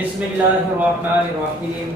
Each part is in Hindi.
बिस्मिल्लाहिर्रहमानिर्रहीम।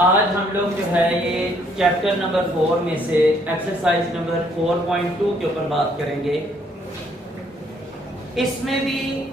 आज हम लोग जो है ये चैप्टर नंबर 4 में से एक्सरसाइज नंबर 4.2 के ऊपर बात करेंगे। इसमें भी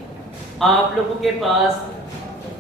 आप लोगों के पास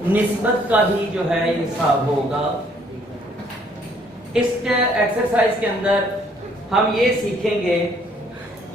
निस्बत का भी जो है हिसाब होगा। इस एक्सरसाइज के अंदर हम ये सीखेंगे,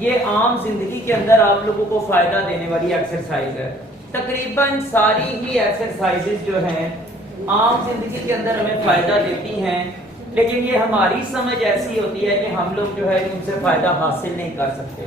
ये आम जिंदगी के अंदर आप लोगों को फायदा देने वाली एक्सरसाइज है। तकरीबन सारी ही एक्सरसाइजेज जो हैं आम जिंदगी के अंदर हमें फायदा देती हैं, लेकिन ये हमारी समझ ऐसी होती है कि हम लोग जो है उनसे फायदा हासिल नहीं कर सकते।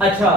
अच्छा,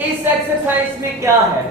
इस एक्सरसाइज में क्या है?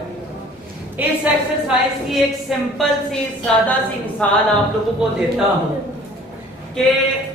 इस एक्सरसाइज की एक सिंपल सी सादा सी मिसाल आप लोगों को देता हूं कि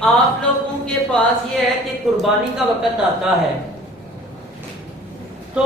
आप लोगों के पास ये है कि कुर्बानी का वक्त आता है, तो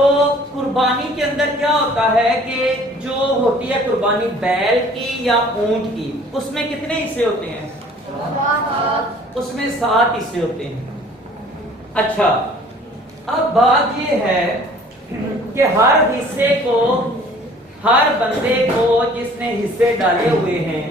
कुर्बानी के अंदर क्या होता है कि जो होती है कुर्बानी बैल की या ऊंट की, उसमें कितने हिस्से होते हैं? उसमें 7 हिस्से होते हैं। अच्छा, अब बात ये है कि हर हिस्से को, हर बंदे को जिसने हिस्से डाले हुए हैं,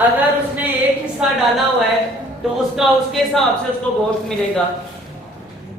अगर उसने एक हिस्सा डाला हुआ है तो उसका उसके हिसाब से उसको गोश्त मिलेगा।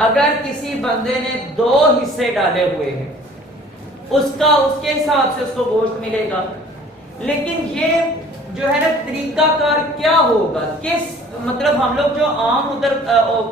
अगर किसी बंदे ने 2 हिस्से डाले हुए हैं, उसका उसके हिसाब से उसको गोश्त मिलेगा। लेकिन ये जो है ना तरीकाकार क्या होगा, किस मतलब हम लोग जो आम उधर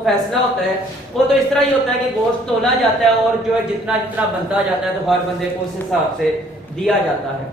फैसला होता है वो तो इस तरह ही होता है कि गोश्त तोला जाता है और जो है जितना जितना बनता जाता है तो हर बंदे को उस हिसाब से दिया जाता है।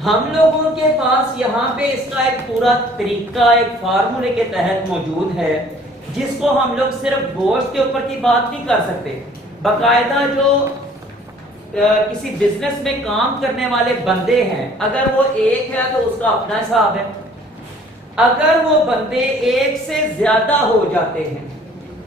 हम लोगों के पास यहाँ पे इसका एक पूरा तरीका एक फार्मूले के तहत मौजूद है, जिसको हम लोग सिर्फ गोश्त के ऊपर की बात नहीं कर सकते। बाकायदा जो किसी बिजनेस में काम करने वाले बंदे हैं, अगर वो एक है तो उसका अपना हिसाब है। अगर वो बंदे एक से ज्यादा हो जाते हैं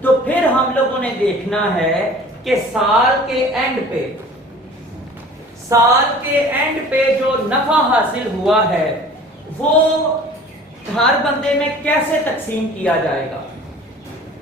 तो फिर हम लोगों ने देखना है कि साल के एंड पे जो नफा हासिल हुआ है वो हर बंदे में कैसे तकसीम किया जाएगा।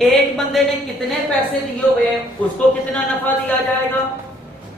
एक बंदे ने कितने पैसे दिए हुए हैं उसको कितना नफा दिया जाएगा,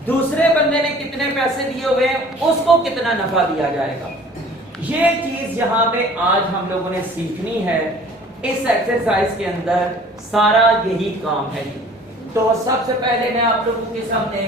दूसरे बंदे ने कितने पैसे दिए हुए हैं उसको कितना नफा दिया जाएगा। ये चीज यहाँ पे आज हम लोगों ने सीखनी है। इस एक्सरसाइज के अंदर सारा यही काम है। तो सबसे पहले मैं आप लोगों के सामने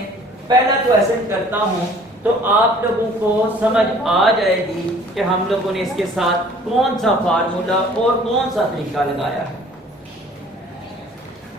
पहला क्वेश्चन करता हूं, तो आप लोगों को समझ आ जाएगी कि हम लोगों ने इसके साथ कौन सा फार्मूला और कौन सा तरीका लगाया है।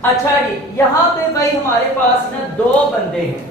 अच्छा जी, यहाँ पे भाई हमारे पास ना 2 बंदे हैं,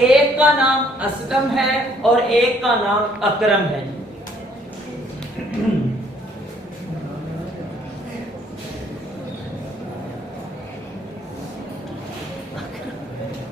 एक का नाम असलम है और एक का नाम अकरम है।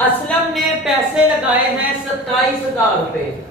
असलम ने पैसे लगाए हैं 27,000 रुपए।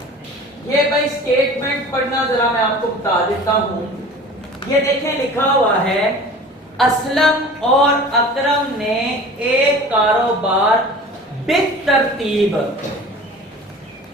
ये भाई स्टेटमेंट पढ़ना जरा मैं आपको बता देता हूं। ये देखें लिखा हुआ है, असलम और अकरम ने एक कारोबार बितरतीब,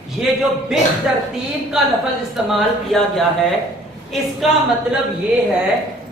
ये जो बितरतीब का लफ्ज इस्तेमाल किया गया है, इसका मतलब ये है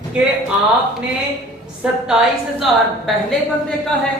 कि आपने 27,000 पहले बंदे का है।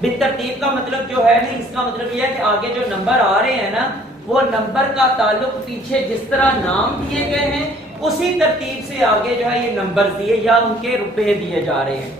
बितरतीब का मतलब जो है ना, इसका मतलब ये है कि आगे जो नंबर आ रहे हैं ना, वो नंबर का ताल्लुक पीछे जिस तरह नाम दिए गए हैं उसी तरतीब से आगे जो है ये नंबर दिए या उनके रुपए दिए जा रहे हैं।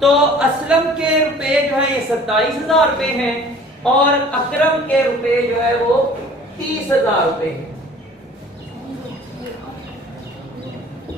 तो असलम के रुपए जो है ये 27,000 रुपए हैं और अकरम के रुपए जो है वो 30,000 रुपए हैं।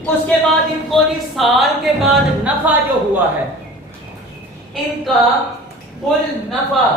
उसके बाद इनको भी साल के बाद नफा जो हुआ है, इनका कुल नफा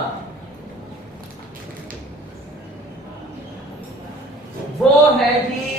वो है जी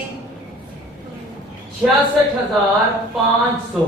66,500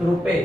रुपए।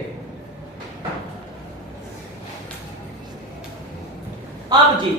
अब जी,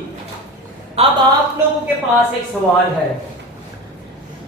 अब आप लोगों के पास एक सवाल है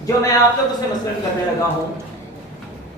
जो मैं आप लोगों से मसलन करने लगा हूं।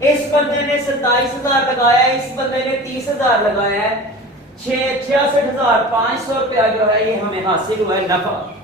इस बंदे ने 27,000 लगाया, इस बंदे ने 30,000 लगाया है, 66,500 रुपया जो है ये हमें हासिल हुआ है नफा।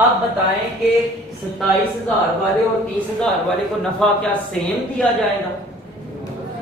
अब बताएं कि 27,000 वाले और 30,000 वाले को नफा क्या सेम दिया जाएगा?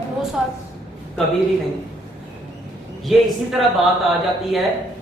वो साथ कभी भी नहीं। ये इसी तरह बात आ जाती है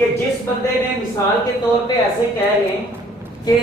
कि जिस बंदे ने मिसाल के तौर पे ऐसे कह लें कि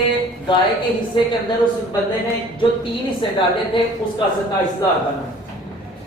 गाय के हिस्से के अंदर उस बंदे ने जो 3 हिस्से डाले थे उसका 27,000 बना,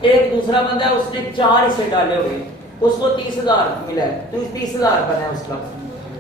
एक दूसरा बंदा है उसने 4 हिस्से डाले हुए उसको 30,000 मिला है, तो 30,000 बना है उसका।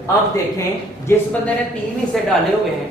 अब देखें जिस बंदे ने 3 हिस्से डाले हुए हैं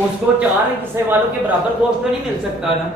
उसको 4 हिस्से वालों के बराबर गोश्त तो नहीं मिल सकता ना,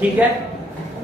ठीक है,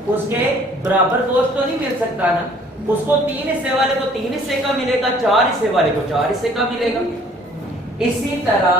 उसके बराबर गोश्त तो नहीं मिल सकता ना, उसको 3 हिस्से वाले को 3 हिस्से का मिलेगा, 4 हिस्से वाले को 4 हिस्से का मिलेगा। इसी तरह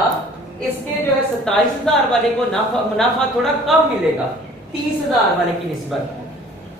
इसके जो है 27,000 वाले को मुनाफा थोड़ा कम मिलेगा 30,000 वाले की निस्बत।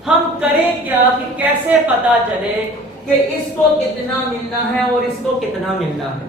हम करें क्या कि कैसे पता चले कि इसको कितना मिलना है और इसको कितना मिलना है?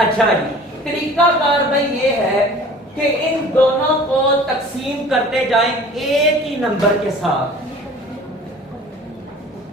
अच्छा जी, तरीका कार भाई ये है कि इन दोनों को तकसीम करते जाएं एक ही नंबर के साथ,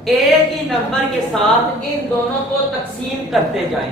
एक ही नंबर के साथ इन दोनों को तकसीम करते जाएं।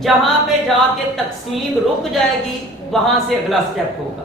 जहां पे जाके तकसीम रुक जाएगी वहां से अगला स्टेप होगा।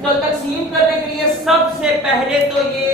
तो तकसीम करने के लिए सबसे पहले तो ये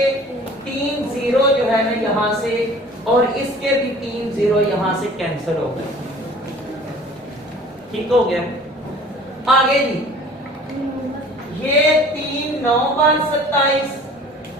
3 जीरो जो है ना यहां से और इसके भी 3 जीरो यहां से कैंसिल हो गए, ठीक हो गया। आगे जी, ये 3 9 बार 27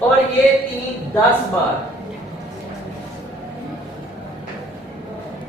और ये 3 10 बार,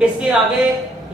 इसके आगे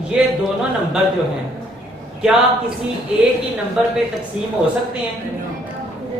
ये दोनों नंबर जो हैं क्या किसी एक ही नंबर पे तकसीम हो सकते हैं?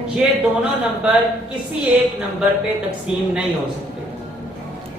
ये दोनों नंबर किसी एक नंबर पे तकसीम नहीं हो सकते।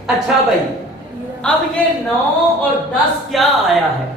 अच्छा भाई, अब ये 9 और 10 क्या आया है?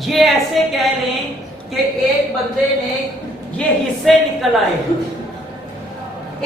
ये ऐसे कह लें कि एक बंदे ने ये हिस्से निकल आए,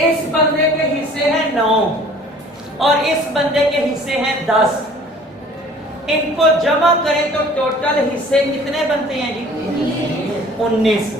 इस बंदे के हिस्से हैं 9 और इस बंदे के हिस्से हैं 10। इनको जमा करें तो टोटल हिस्से कितने बनते हैं जी? 19।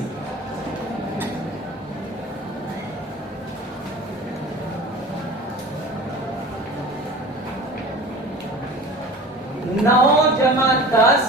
नौ जमा 10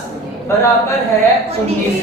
बराबर है 19।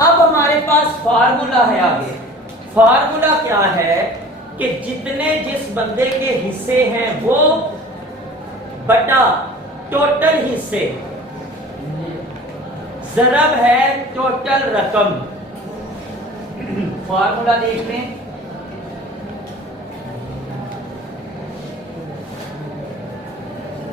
अब हमारे पास फार्मूला है आगे। फार्मूला क्या है कि जितने जिस बंदे के हिस्से हैं वो बटा टोटल हिस्से ज़रब है टोटल रकम। फार्मूला देख लें,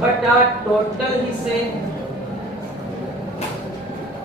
बटा टोटल हिस्से।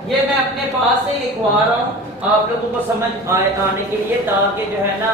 ये मैं अपने पास से लिखवा रहा हूं आप लोगों को समझ आने के लिए, ताकि जो है ना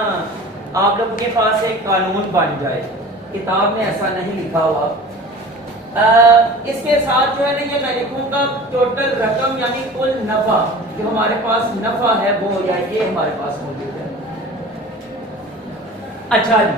आप लोगों के पास एक कानून बन जाए। किताब में ऐसा नहीं लिखा हुआ। इसके साथ जो है ना ये मैं लिखूंगा टोटल रकम यानी कुल नफा, जो हमारे पास नफा है वो या ये हमारे पास मौजूद है। अच्छा जी,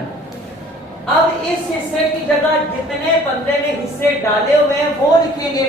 अब इस हिस्से की जगह जितने बंदे ने हिस्से डाले हुए हैं वो लिखेंगे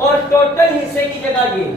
और टोटल हिस्से की जगह ये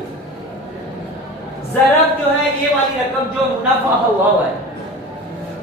ज़रब जो है ये वाली रकम जो मुनाफा हुआ है।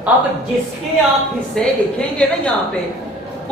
अब जिसके आप हिस्से लिखेंगे ना यहाँ पे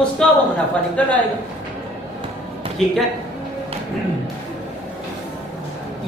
उसका वो मुनाफा निकल आएगा, ठीक है।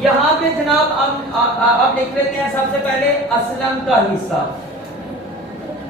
यहां पे जनाब आप लिख लेते हैं सबसे पहले असलम का हिस्सा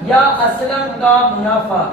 या असलम का मुनाफा।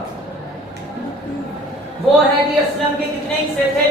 वो है कि असलम के कितने हिस्से थे?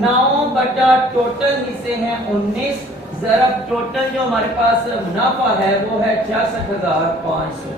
9 बटा टोटल हिस्से हैं 19 ज़रब टोटल जो हमारे पास मुनाफा है वो है 66,500।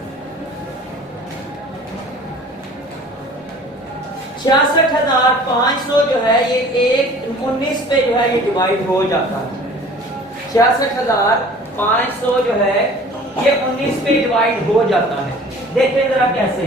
66,500 जो है ये एक 19 पे जो है ये डिवाइड हो जाता है। 66,500 जो है ये 19 पे डिवाइड हो जाता है। देखें जरा कैसे,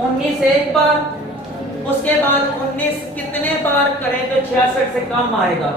19 एक बार, उसके बाद 19 कितने बार करें तो 66 से कम आएगा?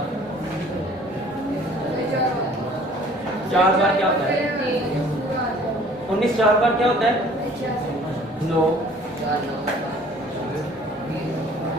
4 बार क्या होता है? 19 4 बार क्या होता है? 9।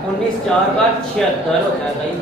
19 4 बार 76 होता है भाई।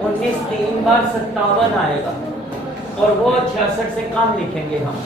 19 3 बार 57 आएगा और वो 66 से कम लिखेंगे हम।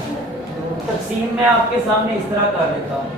तकसीम में आपके सामने इस तरह कर देता हूँ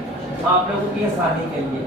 आप लोगों की आसानी के लिए।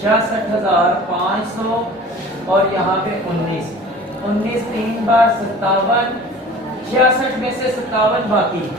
66,500 और यहाँ पे 19 3 बार 57, 66 में से 57 बाकी।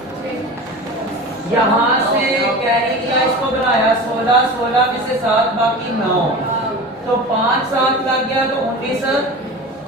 यहाँ से कैरी किया, इसको बनाया 16, 16 में से 7 बाकी 9, तो 5 7 लग गया, तो 19,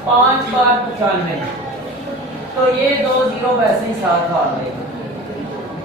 5 बार 95, तो ये 2 0 वैसे ही साथ आ गए।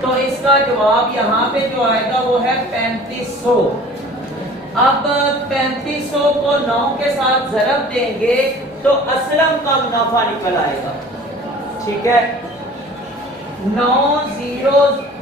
तो इसका जवाब यहाँ पे जो आएगा वो है 3500। अब 3500 को 9 के साथ ज़रब देंगे तो असलम का मुनाफा निकल आएगा। ठीक है, 9 0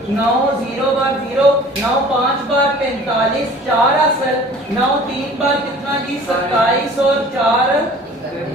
9 0 बार 0, 9 5 बार 45, 4 असल, 9 3 बार कितना जी 27 और 4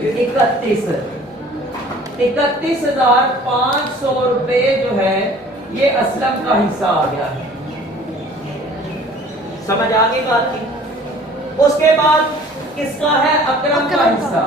31, 31,500 रुपए जो है ये असलम का हिस्सा आ गया है। समझ आ गई बात की? उसके बाद किसका है? अकरम का हिस्सा।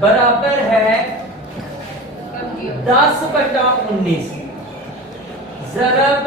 बराबर है 10/19 ज़रब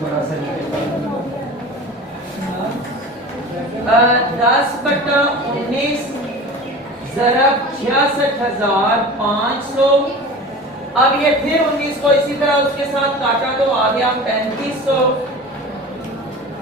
थोड़ा सा 10/19 ज़रब 66,500। अब ये फिर 19 को इसी तरह उसके साथ काटा तो आ गया 3500।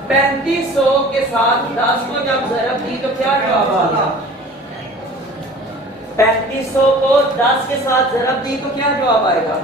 3500 के साथ 10 को जब ज़रब दी तो क्या जवाब आ गया? 3500 को 10 के साथ ज़रब दी तो क्या जवाब आएगा?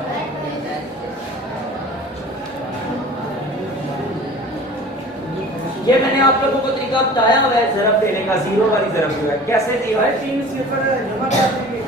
ये मैंने आप लोगों को तरीका बताया हुआ है ज़रब देने का, जीरो वाली ज़रब जो है कैसे दिया है। 3 सिफर जमा कर देंगे,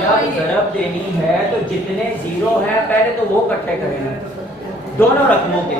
जब ज़रब देनी है तो जितने जीरो है पहले तो वो इकट्ठे करेंगे दोनों रकमों के।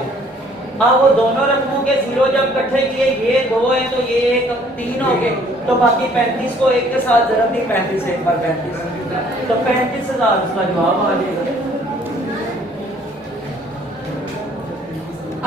अब वो दोनों रकमों के जीरो जब इकट्ठे किए, ये 2 है तो ये 1 3 हो गए, तो बाकी 35 को 1 के साथ ज़रब दी, 35 1 बार 35, तो 35,000 उसका जवाब आ जाएगा।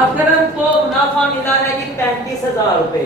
अकरम को मुनाफा मिला है कि 35,000 रुपए।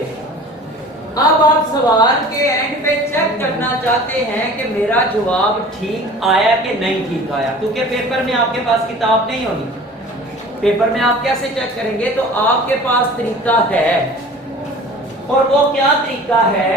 अब आप सवाल के एंड पे चेक करना चाहते हैं कि मेरा जवाब ठीक आया कि नहीं ठीक आया, क्योंकि पेपर में आपके पास किताब नहीं होनी। पेपर में आप कैसे चेक करेंगे? तो आपके पास तरीका है, और वो क्या तरीका है?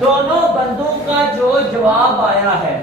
दोनों बंदों का जो जवाब आया है,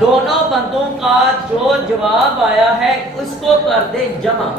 दोनों बंदों का जो जवाब आया है उसको कर दे जमा।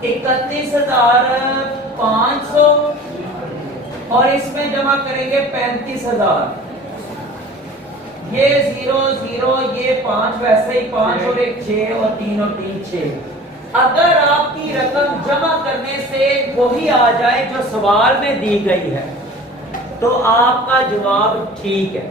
31,500 और इसमें जमा करेंगे 35,000। ये 0 0, ये 5 वैसे ही 5 और 1 6 और 3 और 3 6। अगर आपकी रकम जमा करने से वही आ जाए जो सवाल में दी गई है तो आपका जवाब ठीक है।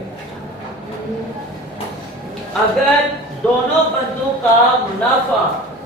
अगर दोनों बंदों का मुनाफा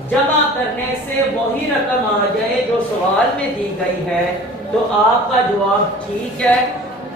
जमा करने से वही रकम आ जाए जो सवाल में दी गई है तो आपका जवाब ठीक है,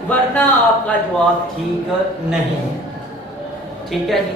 वरना आपका जवाब ठीक नहीं है। ठीक है जी,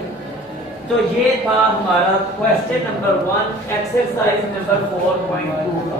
तो ये था हमारा क्वेश्चन नंबर 1 एक्सरसाइज नंबर 4.2 का।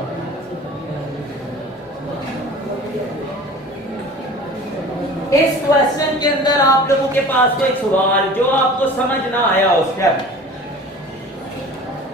इस क्वेश्चन के अंदर आप लोगों के पास कोई सवाल जो आपको समझ ना आया उस टाइम,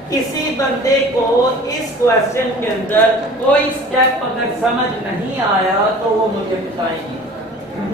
किसी बंदे को इस क्वेश्चन के अंदर कोई स्टेप अगर समझ नहीं आया तो वो मुझे बताएंगे,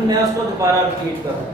मैं उसको दोबारा रिपीट करूं।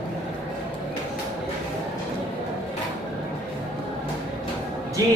जी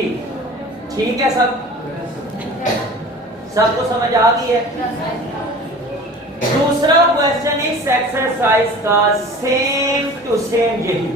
ठीक है, सबको समझ आ गई है? दूसरा क्वेश्चन इस एक्सरसाइज का सेम टू सेम यही,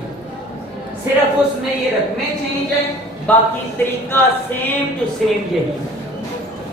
सिर्फ उसमें ये रकमें चेंज है, बाकी तरीका सेम टू सेम यही।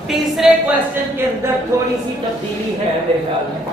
तीसरे क्वेश्चन के अंदर थोड़ी सी तब्दीली है मेरे ख्याल में।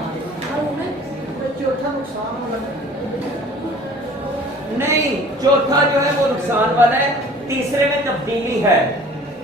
चौथा नुकसान वाला नहीं, चौथा जो है वो नुकसान वाला है, तीसरे में तब्दीली है।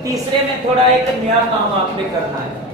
तीसरे में थोड़ा एक नया काम आपने करना है।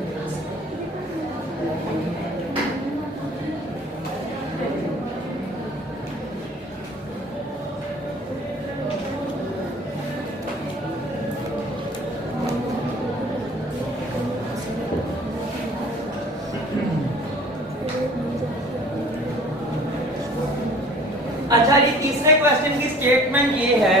क्वेश्चन की स्टेटमेंट ये है,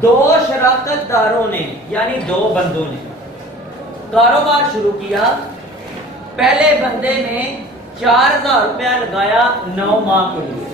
दो शराकतदारों ने यानी दो बंदों ने कारोबार शुरू किया। पहले बंदे ने 4000 रुपया लगाया 9 माह के लिए,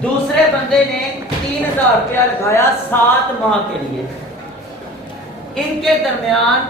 दूसरे बंदे ने 3000 रुपया लगाया 7 माह के लिए। इनके दरमियान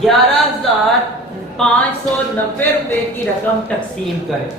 11,590 रुपए की रकम तकसीम करें।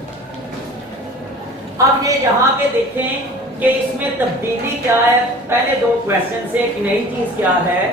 अब ये यहां पे देखें कि इसमें तब्दीली क्या है। पहले दो क्वेश्चन से एक नई चीज क्या है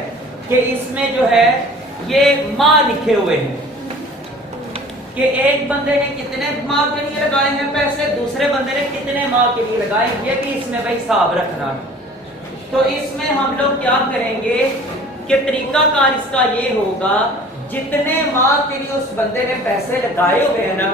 कि इसमें जो है ये माह लिखे हुए हैं कि एक बंदे ने कितने माह के लिए लगाए हैं पैसे, दूसरे बंदे ने कितने माह के लिए लगाए, ये भी इसमें भाई हिसाब रखना। तो इसमें हम लोग क्या करेंगे कि तरीकाकार इसका ये होगा, जितने माह के लिए उस बंदे ने पैसे लगाए हुए हैं ना,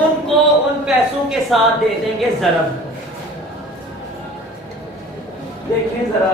उनको उन पैसों के साथ दे देंगे ज़रब। देखें जरा,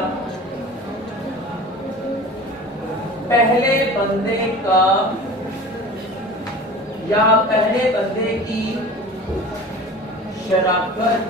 पहले बंदे का या पहले बंदे की शराकत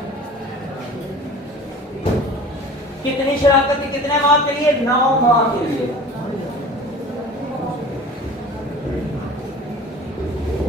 कितनी शराकत थी, कितने माह के लिए, 9 माह के लिए।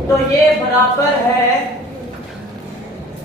तो ये बराबर है,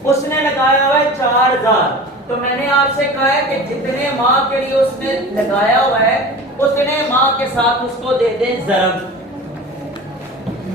उसने लगाया हुआ है 4000। तो मैंने आपसे कहा है कि जितने माह के लिए उसने लगाया हुआ है उतने माह के साथ उसको दे दें ज़रब।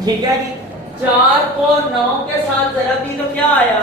ठीक है जी। 4 को 9 के साथ ज़रब दी तो क्या आया,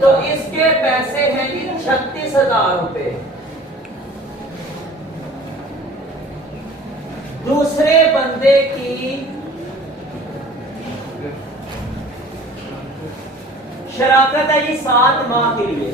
तो इसके पैसे हैं जी 36,000 रुपए। दूसरे बंदे की शराकत है जी 7 माह के लिए,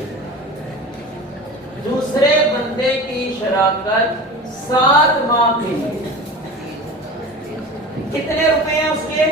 दूसरे बंदे की शराकत 7 माह के लिए। कितने रुपए हैं उसके,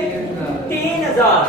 3000।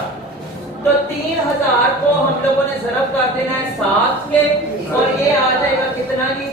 तो 3000 को हम लोगों ने ज़रब कर देना है 7 के, और ये आ जाएगा कितना जी,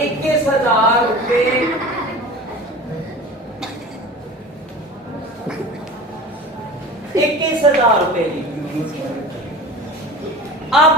21,000 रुपए। 21,000 रुपए जी। अब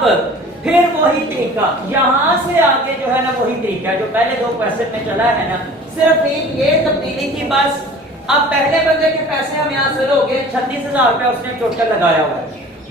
फिर वही तरीका, यहां से आगे जो है ना वही तरीका है जो पहले दो क्वेश्चन में चला है ना, सिर्फ ये तब्दीली की बस। अब पहले बंदे के पैसे हम यहाँ से लोगे 36,000 रुपया उसने टोटल लगाया हुआ है,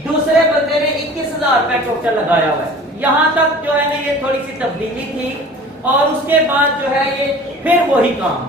दूसरे बंदे ने 21,000 रुपया टोटल लगाया हुआ है। यहां तक जो है ना ये थोड़ी सी तब्दीली थी, और उसके बाद जो है ये फिर वही काम।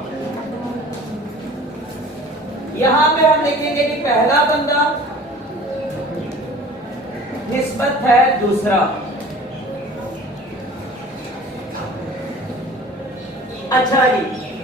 यहां पे हम देखेंगे कि पहला बंदा निस्बत है दूसरा। अच्छा जी,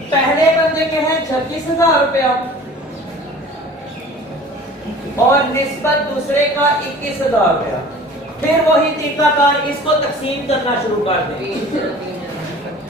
पहले बंदे के हैं 36,000 रुपया और निस्बत दूसरे का 21,000 रुपया। फिर वही तरीकाकार, इसको तकसीम करना शुरू कर दें।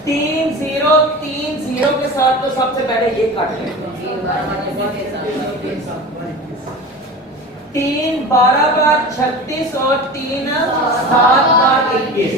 3 0 के साथ तो सबसे पहले ये काट लें। 3 12 बार 36 और 3 7 बार 21।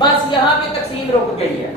बस यहाँ पे तकसीम रुक गई है।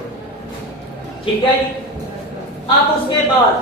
ठीक है जी। अब उसके बाद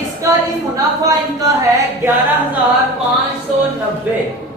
इसका जी मुनाफा इनका है 11,590।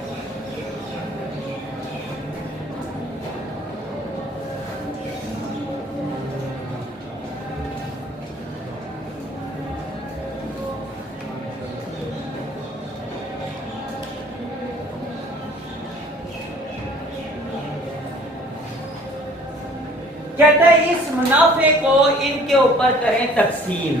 कहता है इस मुनाफे को इनके ऊपर करें तकसीम,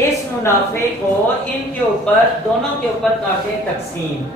इस मुनाफे को इनके ऊपर दोनों के ऊपर काटें तकसीम।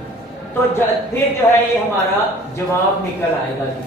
तो फिर जो है ये हमारा जवाब निकल आएगा जी।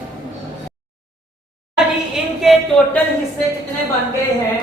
इनके टोटल हिस्से कितने बन गए हैं,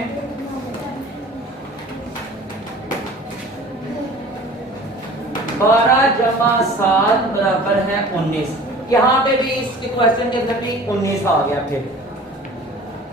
12 जमा 7 बराबर है 19। यहाँ पे भी इस क्वेश्चन के अंदर भी 19 आ गया फिर।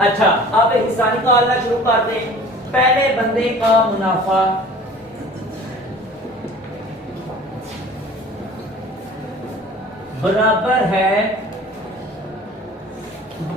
अच्छा, अब हिस्सा निकालना शुरू कर दें। पहले बंदे का मुनाफा बराबर है,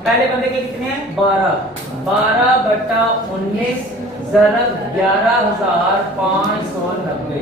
पहले बंदे के कितने हैं 12 बटा 19 ज़रब 11,590।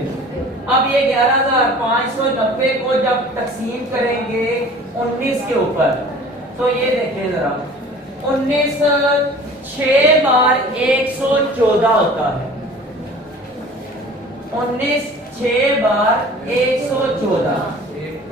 अब ये 11,590 को जब तकसीम करेंगे 19 के ऊपर, तो ये देखिए जरा, 19 6 बार 114 होता है। 19 6 बार 114,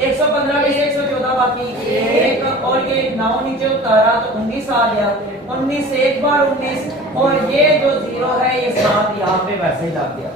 115 में 114 बाकी एक, और ये 9 नीचे उतारा तो 19 आ गया। 19 एक बार 19, और ये जो 0 है ये 7 यहाँ पे वैसे ही लग गया।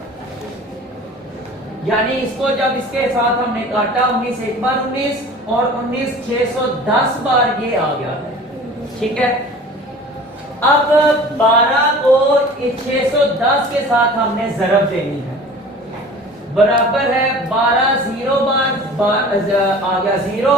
यानी इसको जब इसके साथ हमने काटा, 19 एक बार 19 और 19 610 बार ये आ गया है। ठीक है, अब 12 को 610 के साथ हमने ज़रब देनी है, बराबर है 12 0 बार आ गया 0,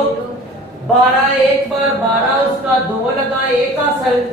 12 एक बार 12 उसका 2 लगा, एक असल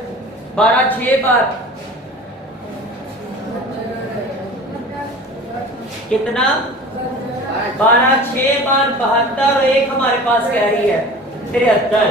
12 6 बार कितना, 12 6 बार 72, और एक हमारे पास कह रही है 73,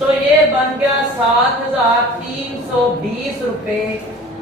तो ये बन गया 7,320 रुपए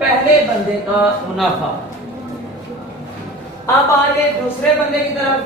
पहले बंदे का मुनाफा। अब आगे दूसरे बंदे की तरफ,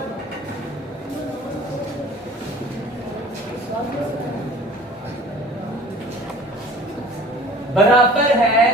बराबर है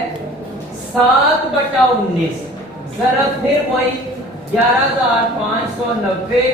7/19, ज़रब फिर वही 11,590,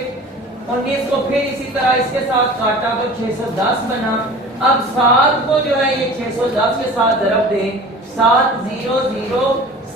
19 को फिर इसी तरह इसके साथ काटा तो 610 बना। अब 7 को जो है ये 610 के साथ ज़रब दें, 7 0 0,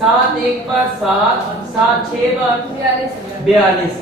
7 एक बार 7, 7 6 बार 42,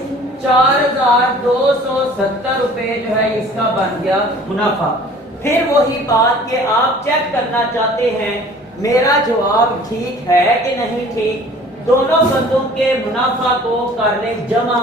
4,270 रुपए जो है इसका बन गया मुनाफा। फिर वही बात कि आप चेक करना चाहते हैं मेरा जवाब ठीक है कि नहीं ठीक, दोनों बंदों के मुनाफा को कर लें जमा।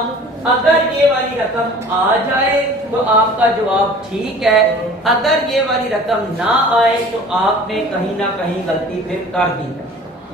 अगर ये वाली रकम आ जाए तो आपका जवाब ठीक है, अगर ये वाली रकम ना आए तो आपने कहीं ना कहीं गलती फिर कर दी है,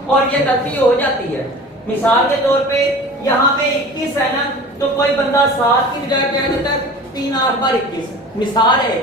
और ये गलती हो जाती है। मिसाल के तौर पे यहाँ पे 21 है ना, तो कोई बंदा 7 की बजाय क्या देता है 3 8 बार 21, मिसाल है,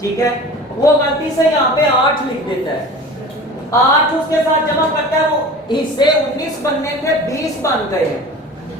ठीक है, वो गलती से यहाँ पे 8 लिख देता है, 8 उसके साथ जमा करता है, वो हिस्से 19 बनने थे 20 बन गए।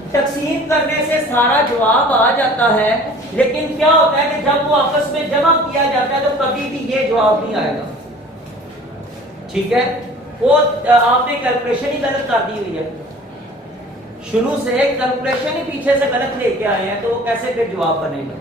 तकसीम करने से सारा जवाब आ जाता है, लेकिन क्या होता है कि जब वो आपस में जमा किया जाता है तो कभी भी ये जवाब नहीं आएगा। ठीक है, वो आपने कैलकुलेशन ही गलत कर दी हुई है, शुरू से कैलकुलेशन ही पीछे से गलत लेके आए हैं, तो वो कैसे फिर जवाब बनेगा।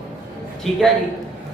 ठीक है जी,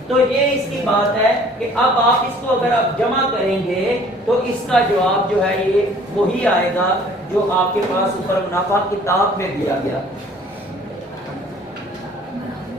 तो ये इसकी बात है कि अब आप इसको अगर आप जमा करेंगे तो इसका जवाब जो है ये वही आएगा जो आपके पास ऊपर मुनाफा किताब में दिया गया।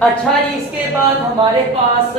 अच्छा जी, इसके बाद हमारे पास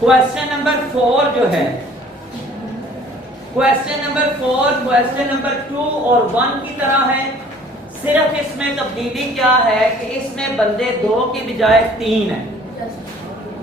क्वेश्चन नंबर 4 जो है, क्वेश्चन नंबर 4 क्वेश्चन नंबर 2 और 1 की तरह है, सिर्फ इसमें तब्दीली क्या है कि इसमें बंदे 2 की बजाय 3 है,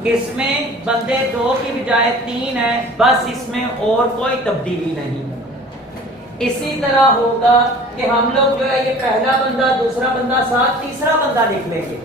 इसमें बंदे 2 की बजाय 3 है, बस इसमें और कोई तब्दीली नहीं। इसी तरह होगा कि हम लोग जो है ये पहला बंदा दूसरा बंदा साथ तीसरा बंदा लिख लेंगे,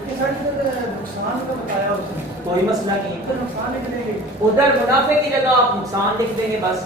नुकसान का बताया उसने, कोई मसला नहीं, तो नुकसान लिख देंगे, उधर मुनाफे की जगह आप नुकसान लिख देंगे बस।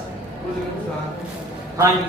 हाँ जी,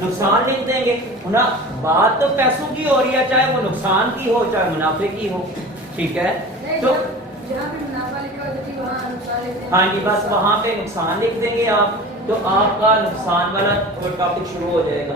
नुकसान लिख देंगे ना, बात तो पैसों की हो रही है, चाहे वो नुकसान की हो चाहे मुनाफे की हो। ठीक है, तो जहाँ पे मुनाफा लिखा होता है वहाँ नुकसान लिखते हैं। हाँ जी, बस वहां पे नुकसान लिख देंगे आप, तो आपका नुकसान वाला टॉपिक शुरू हो जाएगा।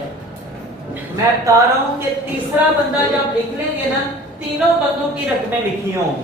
मैं बता रहा हूं कि तीसरा बंदा जब लिख लेंगे ना, तीनों बंदों की रकमें लिखी होंगी,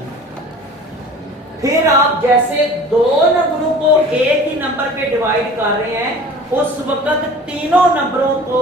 फिर आप जैसे 2 नंबरों को एक ही नंबर पे डिवाइड कर रहे हैं, उस वक्त तीनों नंबरों को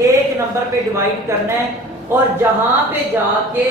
एक नंबर पे डिवाइड करना है, और जहां पे जाके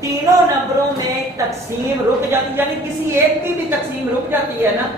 तीनों नंबरों में तकसीम रुक जाती है, यानी किसी एक की भी तकसीम रुक जाती है ना,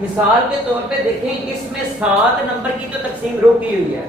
मिसाल के तौर पे देखें इसमें 7 नंबर की तो तकसीम रुकी हुई है,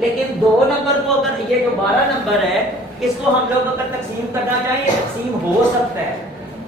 लेकिन 2 नंबर को अगर ये जो 12 नंबर है इसको हम लोग अगर तकसीम करना चाहें ये तकसीम हो सकता है,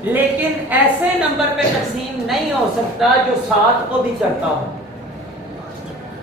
लेकिन ऐसे नंबर पे तकसीम नहीं हो सकता जो 7 को भी करता हो।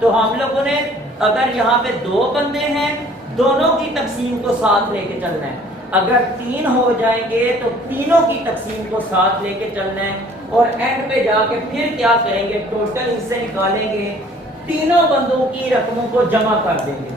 तो हम लोगों ने अगर यहाँ पे 2 बंदे हैं, दोनों की तकसीम को साथ लेके चलना है, अगर 3 हो जाएंगे तो तीनों की तकसीम को साथ लेके चलना है, और एंड पे जाके फिर क्या करेंगे, टोटल हिस्से निकालेंगे, तीनों बंदों की रकमों को जमा कर देंगे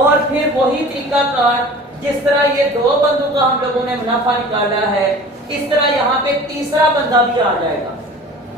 और फिर वही तरीकाकार जिस तरह ये दो बंदों का हम लोगों ने मुनाफा निकाला है, इस तरह यहाँ पे तीसरा बंदा भी आ जाएगा,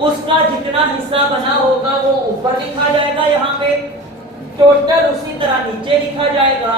उसका जितना हिस्सा बना होगा वो ऊपर लिखा जाएगा, यहाँ पे टोटल उसी तरह नीचे लिखा जाएगा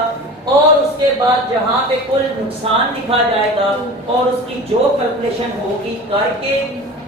और उसके बाद जहां पे कुल नुकसान लिखा जाएगा और उसकी जो कैलकुलेशन होगी करके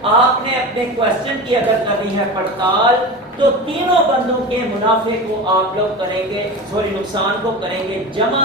आपने अपने क्वेश्चन की अगर करनी है पड़ताल तो तीनों बंदों के मुनाफे को आप लोग करेंगे, सॉरी नुकसान को करेंगे जमा।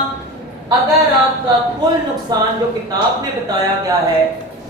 अगर आपका कुल नुकसान जो किताब में बताया गया है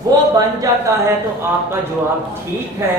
वो बन जाता है तो आपका जवाब ठीक है,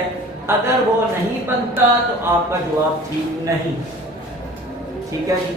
अगर वो नहीं बनता तो आपका जवाब ठीक नहीं। ठीक है जी,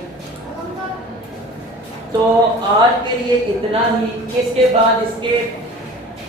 तो आज के लिए इतना ही। इसके बाद इसके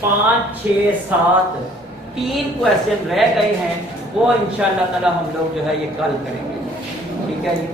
5, 6, 7 3 क्वेश्चन रह गए हैं, वो इंशाअल्लाह ताला हम लोग जो है ये कल करेंगे। ठीक है जी।